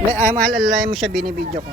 Mahal, alalayan mo siya, binibidyo ko.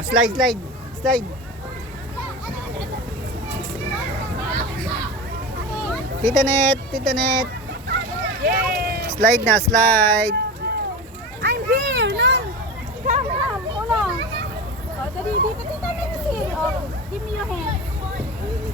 Slide, slide. Slide. Tita Net, Tita Net. Yay! Slide na, slide. I'm here, no? Come, come, uno. Oh, dali, dito, Tita Net is here. Oh, give me your hand.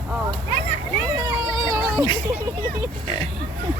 Oh. Yay!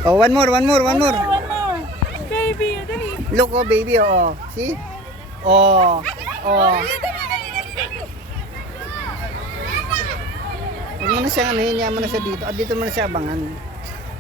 Oh, one more. One more. Baby, dali. Look, oh, baby, oh. See? Oh. Oh. Huwag mo na siya, hinya mo na siya dito. At dito mo na siya abangan.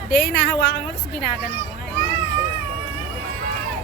Hindi, nahawakan ko, tapos ginagano ko nga.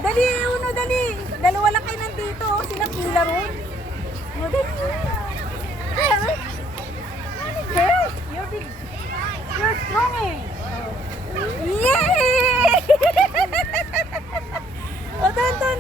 Dali, uno, dali. Dalawa lang kayo nandito. Sila pila ron. Uno, dali. Girl, you're big. You're strong eh. Yay! Oh, dali, dali.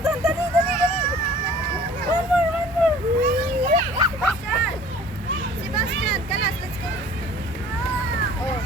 One more. Sebastian, Kalas, let's go. Oh.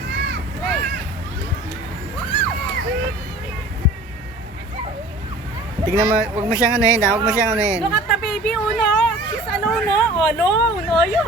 Tingnan mo, huwag mo siyang anuhin, ha? Huwag mo siyang anuhin. Look at the baby, Uno. She's alone, no? Alone. Oh, you.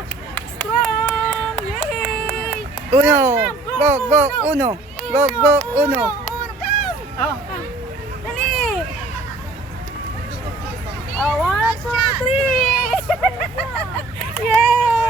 Strong. Yay! Uno! Go, go, uno! Go, go, uno! Oh. Dali. Oh, 1, 2, 3. Yay!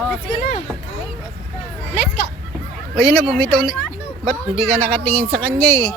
Let's go na. Let's go. O yun na, bumitaw na. Ba't hindi ka nakatingin sa kanya eh?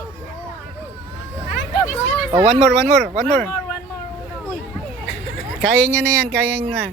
Oh, one more. One more. Kaya niya na yan, kaya niya na.